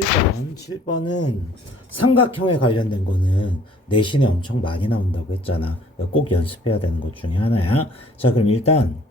7번은 삼각형에 관련된 거는 내신에 엄청 많이 나온다고 했잖아. 꼭 연습해야 되는 것 중에 하나야. 자, 그럼 일단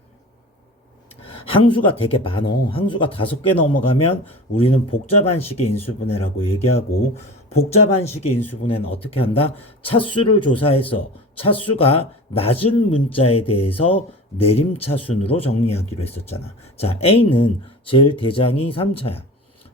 항수가 되게 많어. 항수가 5개 넘어가면 우리는 복잡한 식의 인수분해라고 얘기하고, 복잡한 식의 인수분해는 어떻게 한다? 차수를 조사해서 차수가 낮은 문자에 대해서 내림차순으로 정리하기로 했었잖아. 자, A는 제일 대장이 3차야.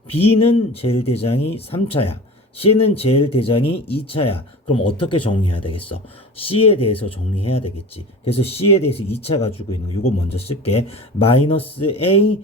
B는 제일 대장이 3차야. C는 제일 대장이 2차야. 그럼 어떻게 정리해야 되겠어? C에 대해서 정리해야 되겠지. 그래서 C에 대해서 2차 가지고 있는 거 이거 먼저 쓸게. 마이너스 A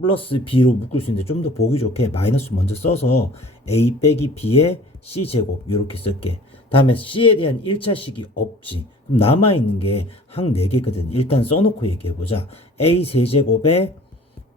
플러스 B로 묶을 수 있는데 좀 더 보기 좋게 마이너스 먼저 써서 A 빼기 B의 C제곱 이렇게 쓸게. 다음에 C에 대한 1차식이 없지. 그럼 남아있는 게 항 4개거든. 일단 써놓고 얘기해보자. A 세제곱에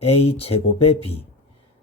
A 제곱에 B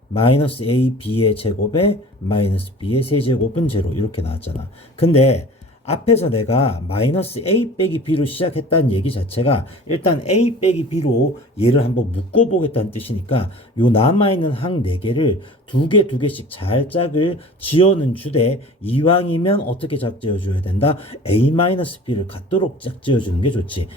마이너스 a b의 제곱에 마이너스 b의 세제곱은 제로 이렇게 나왔잖아. 근데 앞에서 내가 마이너스 a 빼기 b로 시작했다는 얘기 자체가 일단 a 빼기 b로 얘를 한번 묶어보겠다는 뜻이니까 요 남아있는 항 4개를 2개씩 잘 짝을 지어는 주되 이왕이면 어떻게 짝지어줘야 된다? a 마이너스 b를 같도록 짝지어주는 게 좋지.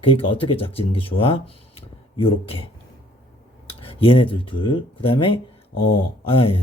그러니까 어떻게 짝지는 게 좋아? 요렇게 얘네들 둘, 그 다음에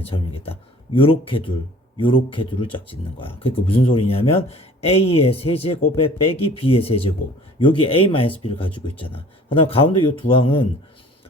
잘모르겠다. 요렇게 둘을 짝 짓는 거야. 그러니까 무슨 소리냐면 A의 세제곱에 빼기 B의 세제곱. 여기 A-B를 가지고 있잖아. 그 다음 가운데 요 두 항은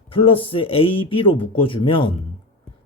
플러스 AB로 묶어주면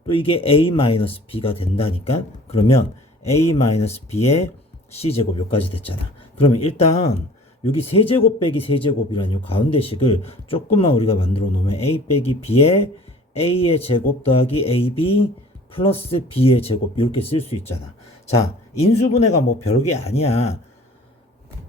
또 이게 A-B가 된다니까? 그러면 A-B의 C제곱 요까지 됐잖아. 그러면 일단 여기 세제곱 빼기 세제곱이라는 요 가운데 식을 조금만 우리가 만들어 놓으면 A 빼기 B의 A의 제곱 더하기 AB 플러스 B의 제곱 이렇게 쓸 수 있잖아. 자, 인수분해가 뭐 별게 아니야.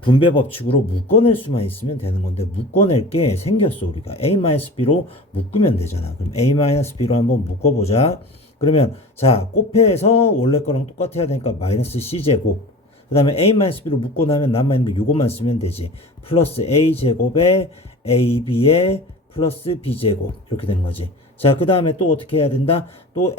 분배 법칙으로 묶어낼 수만 있으면 되는 건데 묶어낼 게 생겼어. 우리가 A-B로 묶으면 되잖아. 그럼 A-B로 한번 묶어보자. 그러면 자, 곱해서 원래 거랑 똑같아야 되니까 마이너스 C제곱, 그 다음에 A-B로 묶고 나면 남아있는 거 요것만 쓰면 되지. 플러스 A제곱에 AB에 플러스 B제곱 이렇게 된 거지. 자, 그 다음에 또 어떻게 해야 된다? 또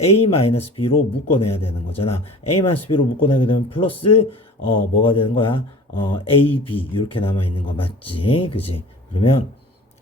A-B로 묶어내야 되는 거잖아. A-B로 묶어내게 되면 플러스 뭐가 되는 거야? AB 이렇게 남아있는 거 맞지? 그지? 그러면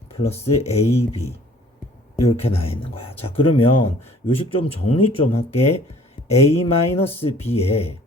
플러스 AB 이렇게 나와있는 거야. 자, 그러면 요식 좀 정리 좀 할게. A-B에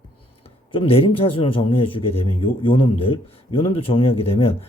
좀 내림차순으로 정리해 주게 되면 요 놈들 정리하게 되면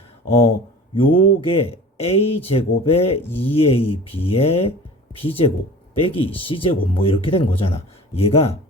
요게 A제곱에 2AB에 B제곱 빼기 C제곱 뭐 이렇게 되는 거잖아. 얘가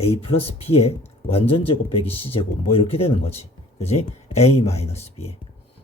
A 플러스 P의 완전제곱 빼기 C제곱 뭐 이렇게 되는 거지. 그지? A 마이너스 B에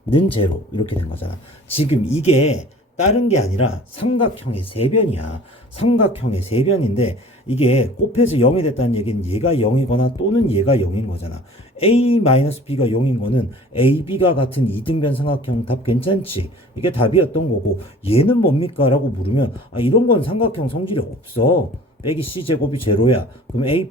는 제로 이렇게 된 거잖아. 지금 이게 다른 게 아니라 삼각형의 세변이야. 삼각형의 세변인데 이게 곱해서 0이 됐다는 얘기는 얘가 0이거나 또는 얘가 0인 거잖아. A-B가 0인 거는 AB가 같은 이등변 삼각형 답 괜찮지? 이게 답이었던 거고 얘는 뭡니까? 라고 물으면 이런 건 삼각형 성질이 없어. 빼기 C제곱이 제로야. 그럼 A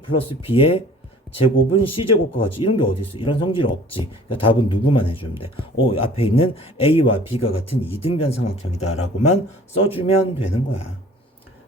플러스 B의 제곱은 C제곱과 같이 이런 게 어디 있어? 이런 성질이 없지. 그러니까 답은 누구만 해주면 돼. 앞에 있는 A와 B가 같은 이등변 삼각형이다 라고만 써주면 되는 거야.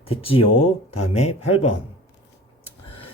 됐지요? 다음에 8번.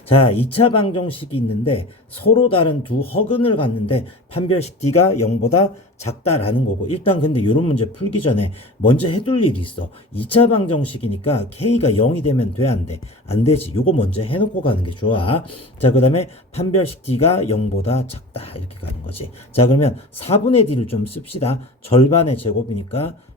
자, 2차 방정식이 있는데 서로 다른 두 허근을 갖는데 판별식 D가 0보다 작다라는 거고, 일단 근데 이런 문제 풀기 전에 먼저 해둘 일이 있어. 2차 방정식이니까 K가 0이 되면 돼, 안 돼? 안 되지. 요거 먼저 해놓고 가는 게 좋아. 자, 그 다음에 판별식 D가 0보다 작다 이렇게 가는 거지. 자, 그러면 4분의 D를 좀 씁시다. 절반의 제곱이니까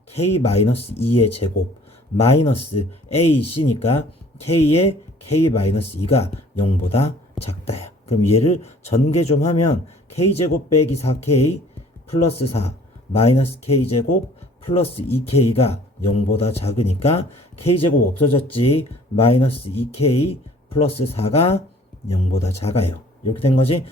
K-2의 제곱 마이너스 AC니까 K의 K-2가 0보다 작다야. 그럼 얘를 전개 좀 하면 K제곱 빼기 4K 플러스 4 마이너스 K제곱 플러스 2K가 0보다 작으니까 K제곱 없어졌지. 마이너스 2K 플러스 4가 0보다 작아요. 이렇게 된 거지.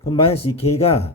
그럼 마이너스 2K가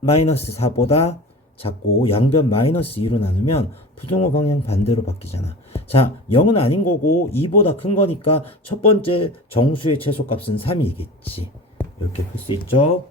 마이너스 4보다 작고 양변 마이너스 2로 나누면 부등호 방향 반대로 바뀌잖아. 자, 0은 아닌 거고 2보다 큰 거니까 첫 번째 정수의 최소값은 3이겠지. 이렇게 풀 수 있죠.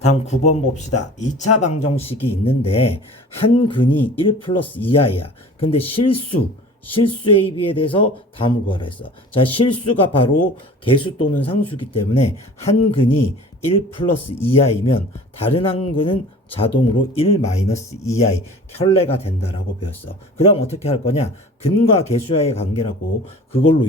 다음 9번 봅시다. 2차 방정식이 있는데 한 근이 1 플러스 2i야. 근데 실수 실수 AB에 대해서 다음을 구하라 했어. 자, 실수가 바로 개수 또는 상수기 때문에 한 근이 1 플러스 2i면 다른 한 근은 자동으로 1 마이너스 2i 켤레가 된다라고 배웠어. 그 다음 어떻게 할 거냐? 근과 개수와의 관계라고 그걸로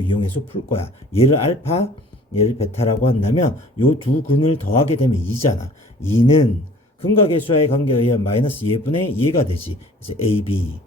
이용해서 풀 거야. 얘를 알파, 얘를 베타라고 한다면 요 두 근을 더하게 되면 2잖아. 2는 근과 개수와의 관계에 의한 마이너스 2분의 2가 되지. 그래서 AB.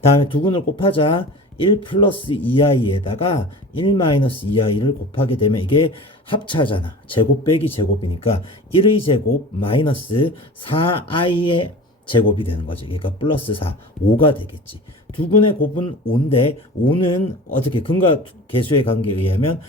다음에 두 근을 곱하자. 1 플러스 2i에다가 1 마이너스 2i를 곱하게 되면 이게 합차잖아. 제곱 빼기 제곱이니까 1의 제곱 마이너스 4i의 제곱이 되는 거지. 그러니까 플러스 4, 5가 되겠지. 두 근의 곱은 5인데 5는 어떻게 근과 개수의 관계에 의하면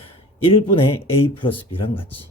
1분의 a 플러스 b랑 같지.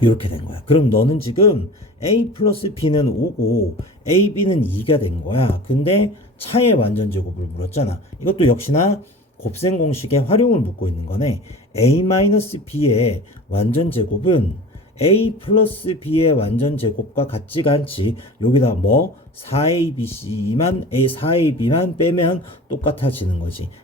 이렇게 된 거야. 그럼 너는 지금 a 플러스 b는 5고 a, b는 2가 된 거야. 근데 차의 완전 제곱을 물었잖아. 이것도 역시나 곱셈 공식의 활용을 묻고 있는 거네. a 마이너스 b의 완전 제곱은 a 플러스 b의 완전 제곱과 같지가 않지. 여기다 뭐 4abc만 4ab만 빼면 똑같아지는 거지.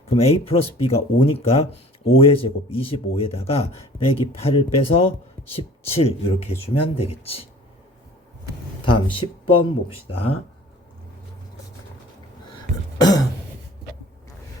그럼 a 플러스 b가 5니까 5의 제곱 25에다가 빼기 8을 빼서 17 이렇게 해주면 되겠지. 다음 10번 봅시다.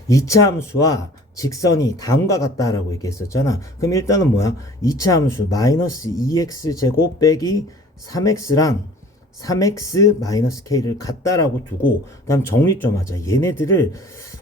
2차 함수와 직선이 다음과 같다라고 얘기했었잖아. 그럼 일단은 뭐야? 2차 함수 마이너스 2x제곱 빼기 3x랑 3x 마이너스 k를 같다라고 두고 다음 정리 좀 하자. 얘네들을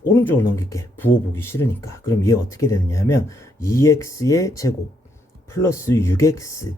오른쪽으로 넘길게. 부호보기 싫으니까. 그럼 얘 어떻게 되느냐 하면 2x의 제곱 플러스 6x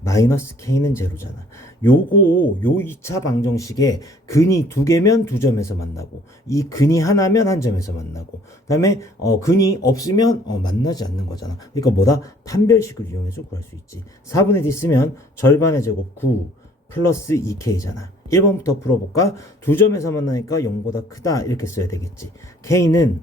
마이너스 k는 제로잖아. 요거 요 2차 방정식에 근이 두 개면 두 점에서 만나고 이 근이 하나면 한 점에서 만나고 그다음에 근이 없으면 만나지 않는 거잖아. 그러니까 뭐다? 판별식을 이용해서 구할 수 있지. 4분의 d 쓰면 절반의 제곱 9 플러스 2k잖아. 1번부터 풀어볼까? 두 점에서 만나니까 0보다 크다 이렇게 써야 되겠지. k는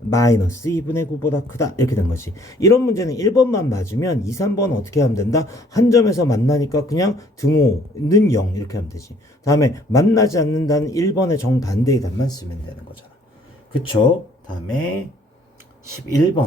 마이너스 2분의 9보다 크다 이렇게 된 거지. 이런 문제는 1번만 맞으면 2, 3번은 어떻게 하면 된다? 한 점에서 만나니까 그냥 등호는 0 이렇게 하면 되지. 다음에 만나지 않는다는 1번의 정반대의 답만 쓰면 되는 거잖아. 그쵸? 다음에 11번